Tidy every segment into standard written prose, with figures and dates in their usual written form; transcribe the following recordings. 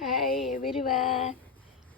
Hi everyone,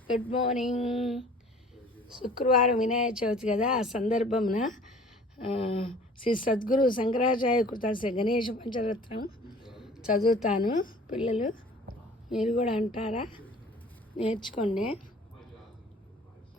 good morning. శుక్రవారం వినాయక చవితి కదా, ఆ సందర్భమున శ్రీ సద్గురు శంకరాచార్య కృత శ్రీ గణేష పంచరత్నం చదువుతాను. పిల్లలు మీరు కూడా అంటారా? నేర్చుకోండి.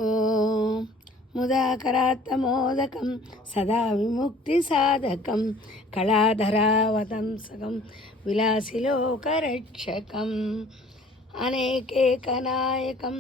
ఓం ముదాకరాత్తమోదకం సదా విముక్తి సాధకం కళాధరావతంసకం విలాసిలోకరక్షకం అనేకేకనాయకం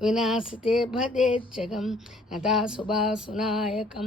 వినాశితే భదేచ్చకం నతాశుభాసునాయకం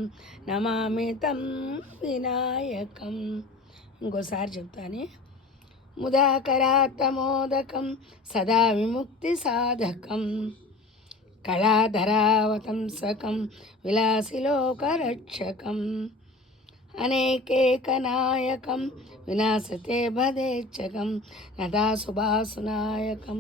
నమామి తం వినాయకం. ఇంకోసారి చెప్తాను. ముదాకరాత్తమోదకం సదా విముక్తి సాధకం కళాధరావతంసకం విలాసిలోకరక్షకం అనేకేకనాయకం వినాశతే భదేచ్చకం నదాశుభాసునాయకం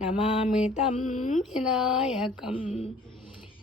నమామి తం వినాయకం.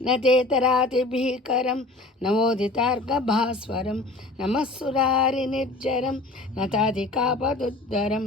నతేతరాతిభీకరం నవోదితార్గభాస్వరం నమస్సురారి నిర్జరం నతాధికాపదుద్దరం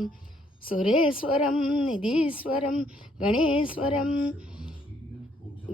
సురేశ్వరం నిధీశ్వరం గణేశ్వరం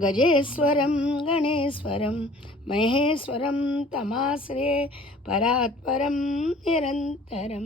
గజేశ్వరం గణేశ్వరం మహేశ్వరం తమాశ్రే పరాత్పరం నిరంతరం.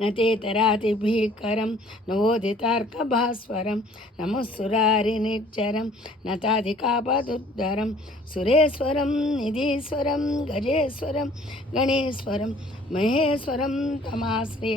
నతేతరాతిభీకరం నవోదితార్కభాస్వరం నమస్సురారి నిర్జరం నతాధికాపదుద్దరం సురేశ్వరం నిధీశ్వరం గజేశ్వరం గణేశ్వరం మహేశ్వరం తమాశ్రే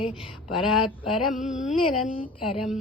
పరాత్పరం నిరంతరం.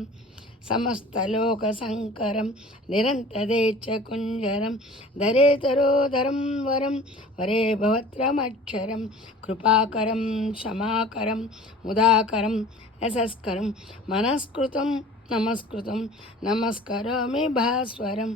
సమస్తలోకశంకరం నిరంతరేచ్చకుంజరం ధరేతరోదరం వరం వరే భవత్రమక్షరం కృపాకరం క్షమాకరం ముదాకరం యశస్కరం మనస్కృతం నమస్కృతం నమస్కరోమి భాస్వరం.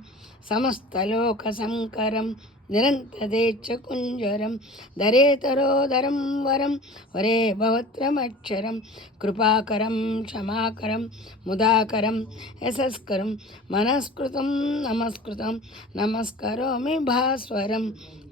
సమస్తలోకశంకరం నిరంతరేచ్చకుంజరం ధరేతరోదరం వరం వరే భవత్రమక్షరం కృపాకరం క్షమాకరం ముదాకరం యశస్కరం మనస్కృతం నమస్కృతం నమస్కరోమి భాస్వరం.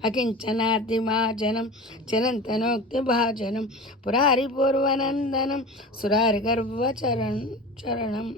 అకించనార్దిమాజనం చరంతనోక్తిభాజనం పురారిపూర్వనందనం సురారిగర్వచరణం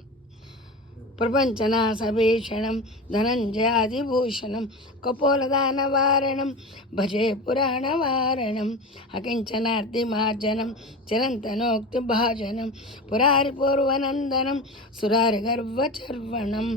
ప్రపంచనాశభీషణం ధనంజయాదిభూషణం కపోలదానవారణం భజే పురాణవారణం. అకించనార్దిమార్జనం చిరంతనోక్తిభాజనం పురారిపూర్వనందనం సురారిగర్వచర్వణం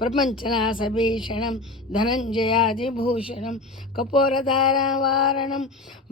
ప్రపంచనాశభీషణం ధనంజయాదిభూషణం కపోలదానవారణం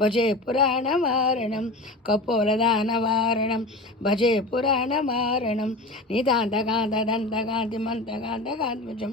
భజే పురాణవారణం కపోలదానవారణం భజే పురాణవారణం. నితాంతకాంతదంతకాంతి మంతకాంతకాత్మజం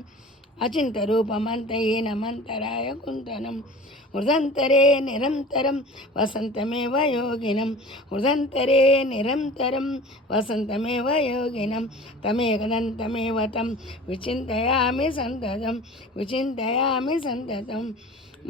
అచింతరూపమంతహీనమంతరాయ కుంతనం హృదంతరే నిరంతరం వసంతమేవ యోగినం హృదంతరే నిరంతరం వసంతమేవ యోగినం తమేకదంతమేవ తం విచింతయామి సంతతం.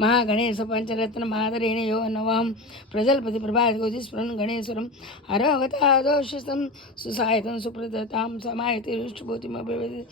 మహాగణేశ పంచరత్న మాదరేణ యో నవం ప్రజల్పతి ప్రభాతి స్ఫురన్ గణేశ్వరం అరోగతాదోషితం సుసాయితం సుప్రదతాం సమాయతి రుష్టిభూతిమభివృద్ధి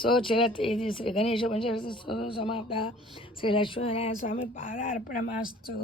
సోచరత్. ఇది శ్రీ గణేశ పంచరత్న సమాప్త. శ్రీ లక్ష్మీనారాయణ స్వామి పాదార్పణమాస్తు.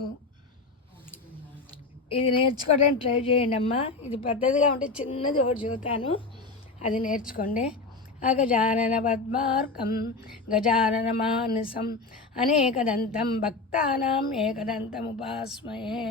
ఇది నేర్చుకోవడానికి ట్రై చేయండి అమ్మా. ఇది పెద్దదిగా ఉంటే చిన్నది ఒకటి చెబుతాను, అది నేర్చుకోండి. అగజానన పద్మార్కం గజానన మానసం అనేకదంతం భక్తానాం ఏకదంతముపాస్మయే.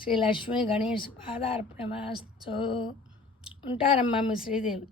శ్రీ లక్ష్మీ గణేష్ పాదార్పణమాస్తు. ఉంటారమ్మా మీ శ్రీదేవి.